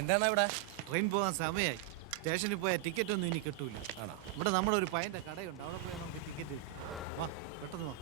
എന്താണ് ഇവിടെ? ട്രെയിൻ പോകാൻ സമയമായി. സ്റ്റേഷനിൽ പോയാൽ ടിക്കറ്റ് ഒന്നും ഇനി കിട്ടൂല. ആണോ? ഇവിടെ നമ്മുടെ ഒരു പയ്യന്റെ കടയുണ്ട്, അവിടെ പോയാൽ നമുക്ക് ടിക്കറ്റ് കിട്ടും. വാ പെട്ടെന്ന് വാ.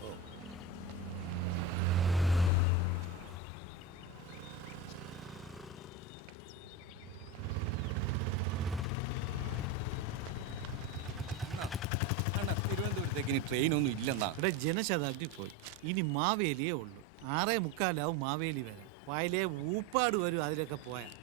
തിരുവനന്തപുരത്തേക്ക് ഇനി ട്രെയിനൊന്നും ഇല്ലെന്നാ. ഇവിടെ ജനശതാബ്ദി പോയി, ഇനി മാവേലിയേ ഉള്ളൂ. 6:45 മാവേലി വരെ. വായിലേ ഊപ്പാട് വരും അതിലൊക്കെ പോയാൽ.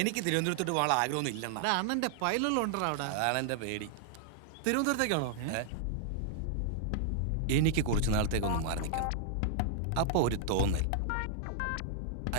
എനിക്ക് തിരുവനന്തപുരത്തോട്ട് പോകാൻ ആഗ്രഹമൊന്നും ഇല്ലെന്നാ. ഇവിടെ അണ്ണന്റെ പൈലുള്ള അവിടെ. അതാണ് എന്റെ പേടി. തിരുവനന്തപുരത്തേക്കാണോ? എനിക്ക് കുറച്ചു നാളത്തേക്കൊന്ന് മാറി നിൽക്കണം. അപ്പൊ ഒരു തോന്നൽ,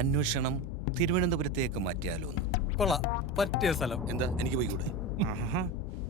അന്വേഷണം തിരുവനന്തപുരത്തേക്ക് മാറ്റിയാലോ എന്ന്. കൊള്ളാം, പറ്റിയ സ്ഥലം. എന്താ, എനിക്ക് പോയിക്കൂടെ?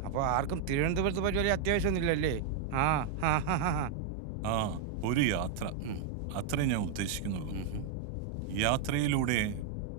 അപ്പൊ ആർക്കും തിരുവനന്തപുരത്ത് പറ്റി വലിയ അത്യാവശ്യമൊന്നുമില്ലല്ലേ? ആ, ഒരു യാത്ര, അത്രേ ഞാൻ ഉദ്ദേശിക്കുന്നുള്ളൂ. യാത്രയിലൂടെ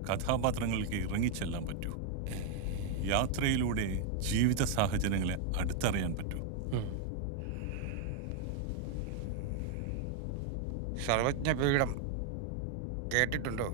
കഥാപാത്രങ്ങൾക്ക് ഇറങ്ങിച്ചെല്ലാൻ പറ്റൂ. യാത്രയിലൂടെ ജീവിത സാഹചര്യങ്ങളെ അടുത്തറിയാൻ പറ്റൂ. സർവജ്ഞപീഠം കേട്ടിട്ടുണ്ടോ?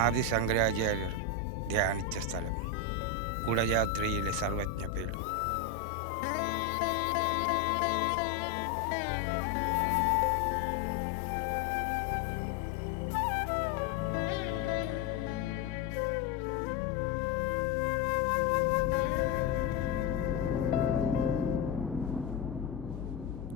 ആദി ശങ്കരാചാര്യർ ധ്യാനിച്ച സ്ഥലം, കുടജാത്രയിലെ സർവജ്ഞപീഠം.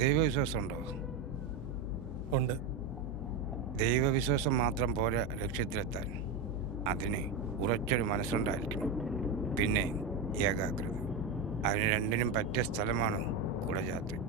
ദൈവവിശ്വാസം ഉണ്ടോ? ഉണ്ട്. ദൈവവിശ്വാസം മാത്രം പോരാ ലക്ഷ്യത്തിലെത്താൻ. അതിന് ഉറച്ചൊരു മനസ്സുണ്ടായിരിക്കണം, പിന്നെ ഏകാഗ്രത. അതിന് രണ്ടിനും പറ്റിയ സ്ഥലമാണ് കുടജാത്രി.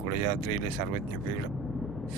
കുടജാത്രിയിലെ സർവജ്ഞപീഠം.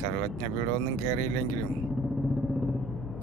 സർവജ്ഞപീഠമൊന്നും കയറിയില്ലെങ്കിലും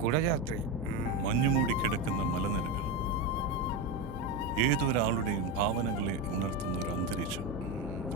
കുടജാത്രി. മഞ്ഞുമൂടി കിടക്കുന്ന മലനിരകൾ, ഏതൊരാളുടെയും ഭാവനകളെ ഉണർത്തുന്ന ഒരു അന്തരീക്ഷം.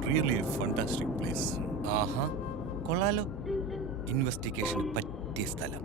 Really a fantastic place. ആഹാ, കൊള്ളാലോ. ഇൻവെസ്റ്റിഗേഷന് പറ്റിയ സ്ഥലം.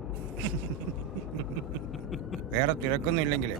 വേറെ തിരക്കൊന്നും ഇല്ലെങ്കിൽ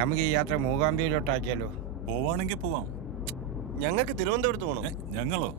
നമുക്ക് ഈ യാത്ര മൂകാംബികയിലോട്ടാക്കിയാലോ? പോവാണെങ്കിൽ പോവാം. ഞങ്ങൾക്ക് തിരുവനന്തപുരത്ത് പോകണം. ഞങ്ങളോ?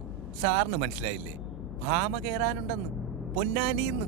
സാറിന് മനസ്സിലായില്ലേ? ഭാമ കയറാനുണ്ടെന്ന്, പൊന്നാനിന്ന്.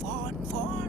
Phone phone.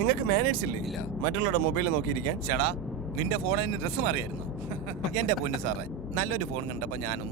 നിങ്ങൾക്ക് മാനേഴ്സ് ഇല്ലേ? ഇല്ല. മറ്റുള്ളവരുടെ മൊബൈൽ നോക്കിയിരിക്കാൻ. ചേടാ, നിന്റെ ഫോണിന് ഡ്രസ്സ് മാറിയായിരുന്നു. എന്റെ പൊന്ന് സാറേ, നല്ലൊരു ഫോൺ കണ്ടപ്പോ ഞാനും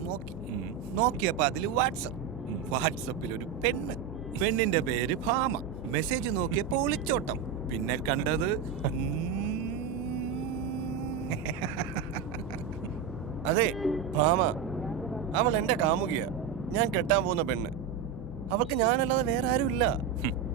നോക്കിയപ്പോ അതില് വാട്സപ്പിൽ ഒരു പെണ്ണിന്റെ പേര് ഭാമ. മെസ്സേജ് നോക്കിയപ്പോ ഒളിച്ചോട്ടം. പിന്നെ കണ്ടത് അതെ, ഭാമ. അവൾ എന്റെ കാമുകിയാ, ഞാൻ കെട്ടാൻ പോകുന്ന പെണ്ണ്. അവൾക്ക് ഞാനല്ലാതെ വേറെ ആരും ഇല്ല.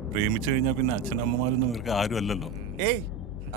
പ്രേമിച്ചു കഴിഞ്ഞാൽ പിന്നെ അച്ഛനമ്മമാരൊന്നും ഇവർക്ക് ആരും അല്ലല്ലോ. ഏയ്,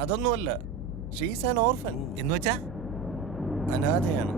അതൊന്നുമല്ല. She's an orphan. എന്ന് വെച്ചാ അനാഥയാണ്.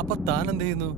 അപ്പൊ താൻ എന്ത് ചെയ്യുന്നു?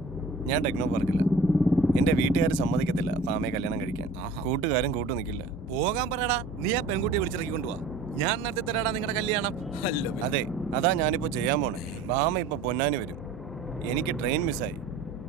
ഞാൻ ടെക്നോ പാർക്കില്ല. എന്റെ വീട്ടുകാർ സമ്മതിക്കത്തില്ല ഭാമയെ കല്യാണം കഴിക്കാൻ. കൂട്ടുകാരും കൂട്ടു നിൽക്കില്ല. പോകാൻ പറയടാ, നീ ആ പെൺകുട്ടിയെ വിളിച്ചിറക്കി കൊണ്ടുപോവാ. ഞാൻ നടത്തി തരാടാ നിങ്ങളുടെ കല്യാണം. അല്ല, അതെ, അതാ ഞാനിപ്പോ ചെയ്യാൻ പോണേ. ഭാമ ഇപ്പൊ പൊന്നാനി വരും. എനിക്ക് ട്രെയിൻ മിസ്സായി.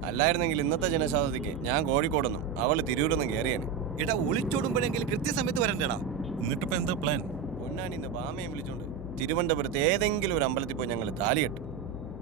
അല്ലായിരുന്നെങ്കിൽ ഇന്നത്തെ ജനശതാബ്ദിക്ക് ഞാൻ കോഴിക്കോടൊന്നും അവള് തിരൂരൊന്നും കയറിയാണ്. എടാ, ഒളിച്ചോടുമ്പോഴെങ്കിലും കൃത്യസമയത്ത് വരണ്ടേടാ. എന്നിട്ടിപ്പോ എന്താ പ്ലാൻ? പൊന്നാനിന്ന് ഭാമയെ വിളിച്ചോണ്ട് തിരുവനന്തപുരത്ത് ഏതെങ്കിലും ഒരു അമ്പലത്തിൽ പോയി ഞങ്ങൾ താലി കെട്ടും.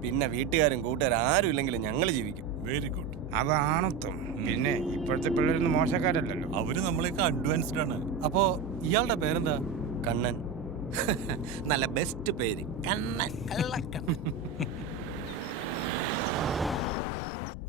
പിന്നെ വീട്ടുകാരും കൂട്ടുകാരും ആരും ഇല്ലെങ്കിലും ഞങ്ങൾ ജീവിക്കും. Very good. അതാണത്വം. പിന്നെ ഇപ്പോഴത്തെ പിള്ളേരൊന്നും മോശക്കാരല്ലല്ലോ. അവര് നമ്മളെയൊക്കെ അഡ്വാൻസ്ഡ് ആണ്. അപ്പോ ഇയാളുടെ പേരെന്താ? കണ്ണൻ. നല്ല ബെസ്റ്റ് പേര്, കണ്ണൻ. കള്ളക്കണ്ണൻ.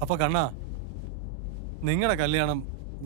അപ്പൊ കണ്ണാ, നിങ്ങളുടെ കല്യാണം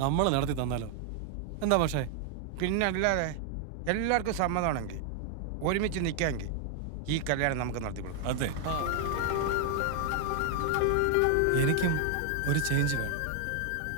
നമ്മൾ നടത്തി തന്നാലോ? എന്താ പക്ഷേ? പിന്നെ അല്ലാതെ എല്ലാവർക്കും സമ്മതമാണെങ്കിൽ, ഒരുമിച്ച് നിൽക്കാമെങ്കിൽ ഈ കല്യാണം നമുക്ക് നടത്തി കൊടുക്കാം. അതെ, എനിക്കും ഒരു ചേഞ്ച് വേണം,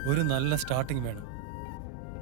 ഒരു നല്ല സ്റ്റാർട്ടിങ് വേണം.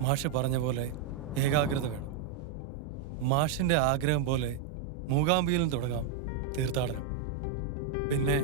മാഷ് പറഞ്ഞ പോലെ ഏകാഗ്രത വേണം. മാഷിന്റെ ആഗ്രഹം പോലെ മൂകാംബികയിലും തുടങ്ങാം തീർത്ഥാടനം. പിന്നെ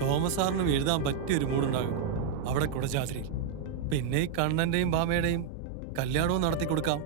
തോമസ് സാറിനും എഴുതാൻ പറ്റിയൊരു മൂടുണ്ടാകും അവിടെ കുടജാത്രിയിൽ. പിന്നെ ഈ കണ്ണന്റെയും ഭാമയുടെയും കല്യാണവും നടത്തി കൊടുക്കാം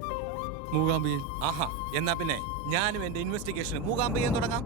മൂകാംബികയിൽ. ആഹാ, എന്നാ പിന്നെ ഞാനും എന്റെ ഇൻവെസ്റ്റിഗേഷൻ മൂകാംബ ചെയ്യാൻ തുടങ്ങാം.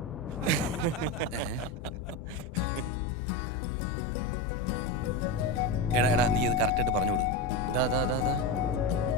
എടാ, നീ ഇത് കറക്റ്റ് ആയിട്ട് പറഞ്ഞോളൂ.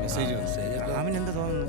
മെസ്സേജ് രാമനെന്ത് തോന്നുന്നു?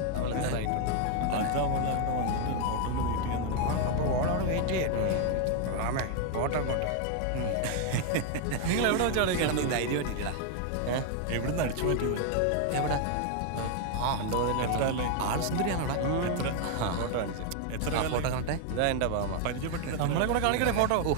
അതാ അവള് അവിടെ വന്നിട്ട് ഹോട്ടലിൽ വെയിറ്റ് ചെയ്യാൻ തുടങ്ങി. അപ്പോൾ ഓളവിടെ വെയിറ്റ് ചെയ്യാം. രാമേ, ഓട്ടം കൊണ്ട് നിങ്ങൾ എവിടെ വെച്ചാണ് നീ ധൈര്യമായിട്ടില്ലടാ. എവിടുന്ന് അടിച്ചു മാറ്റിയത്? എവിടാ? എത്ര അല്ലേ? ആള് സുന്ദരിയാണോടാ? എത്ര ഫോട്ടോ കാണിച്ചു. എത്ര ആ, ഫോട്ടോ കാണട്ടെ. ഇതാ എന്റെ ഭാമ. പരിചയപ്പെട്ടിട്ട് നമ്മളെ കൂടെ കാണിക്കണേ ഫോട്ടോ. ഓ,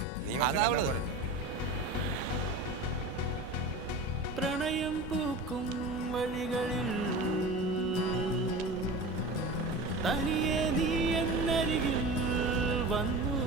അതാ അവള്. പ്രണയം പൂക്കും വഴികളിൽ തനിയെ നീ എന്നരികിൽ വന്നു,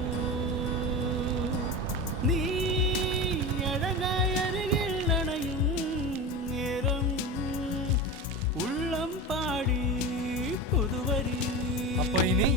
നീ അഴകായ അരികിൽ നണയും നേരം ഉള്ളം പാടി പുതുവരി. അപ്പൊ ഇനി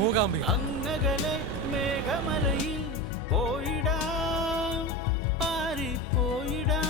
മൂകാംബിക. അങ്ങകലെ മേഘമലയിൽ പോയിടാം, പാറിപ്പോയിടാം,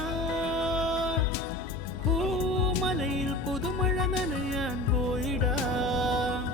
പൂമലയിൽ പുതുമഴ നനയാൻ പോയിടാം.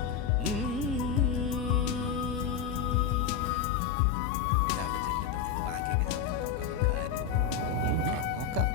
നോക്കാം.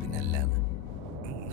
പിന്നല്ലാതെ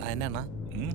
അതിനാണാ ഉം.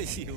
അയ്യോ.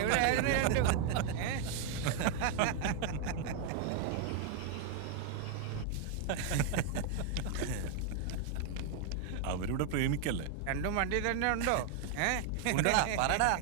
എവിടെയായിരുന്നു രണ്ടും? അവരുടെ പ്രേമിക്കല്ലേ? രണ്ടും വണ്ടി തന്നെ ഉണ്ടോ? ഉണ്ടെടാ, പറടാ.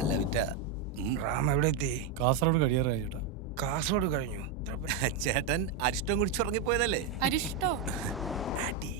അല്ല വിറ്റ. റാം എവിടെ എത്തി? കാസർഗോഡ് കഴിയാറായി ചേട്ടാ. കാസർഗോഡ് കഴിഞ്ഞു. ചേട്ടൻ അരിഷ്ടം കുടിച്ചുറങ്ങിപ്പോയതല്ലേ? അരിഷ്ടോ? അടി.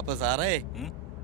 അപ്പൊ സാറേ,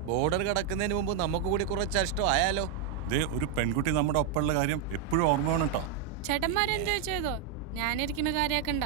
ബോർഡർ കടക്കുന്നതിന് മുമ്പ് നമുക്ക് കൂടി കുറച്ച് അരിഷ്ടം ആയാലോ? ദേ, ഒരു പെൺകുട്ടി നമ്മുടെ ഒപ്പമുള്ള കാര്യം എപ്പോഴും ഓർമ്മ വേണം കേട്ടോ. ചേട്ടന്മാർ എൻജോയ് ചെയ്തോ, ഞാനിരിക്കുന്ന കാര്യാക്കണ്ട.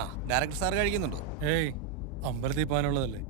ആ, ഡയറക്ടർ സാർ കഴിക്കുന്നുണ്ടോ? ഏയ്, അമ്പലത്തിൽ പോകാനുള്ളതല്ലേ.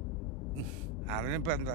അതിനിപ്പോ എന്താ,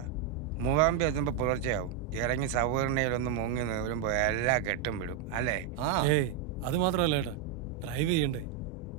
മൂകാംബി എത്തുമ്പോ പുലർച്ചയാവും. ഇറങ്ങി സൗകര്യയിലൊന്ന് മുങ്ങി വരുമ്പോ എല്ലാ കെട്ടും വിടും അല്ലേ? ആ, ഏയ്, അത് മാത്രമല്ല ചേട്ടാ, ഡ്രൈവ് ചെയ്യണ്ടേ.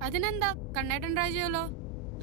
അതിനെന്താ, കണ്ണേട്ടൻ ഡ്രൈവ് ചെയ്യല്ലോ.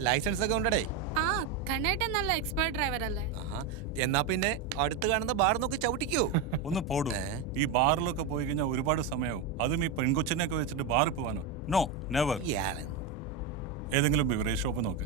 ലൈസൻസ് ഒക്കെ ഉണ്ടടേ. ആ, കണ്ണേട്ടൻ നല്ല എക്സ്പേർട്ട് ഡ്രൈവർ അല്ലേ? ആഹാ. എന്നാ പിന്നെ അടുത്ത് കാണുന്ന ബാർ നോക്കി ചവിട്ടിക്കോ. ഒന്ന് പോടും. ഈ ബാറിലൊക്കെ പോയി കഴിഞ്ഞാൽ ഒരുപാട് സമയവും. അതും ഈ പെൺകൊച്ചിനെയൊക്കെ വെച്ചിട്ട് ബാറിൽ പോവാനോ? No, never. ഇയാള്. ഏതെങ്കിലും ബിവറേജ് ഷോപ്പ് നോക്ക്.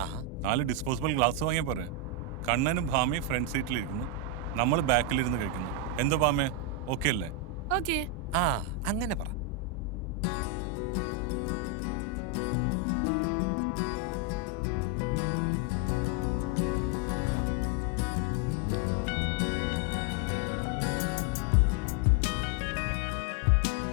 ആഹാ. 4 ഡിസ്പോസിബിൾ ഗ്ലാസ് വാങ്ങിയാൽ പോരെ. കണ്ണനും ഭാമയും ഫ്രണ്ട് സീറ്റിലിരിക്കുന്നു, നമ്മൾ ബാക്കിലിരുന്ന് കഴിക്കുന്നു. എന്തോ ഭാമേ, ഓക്കെ അല്ലേ? ഓക്കെ. ആ, അങ്ങനെ പറ.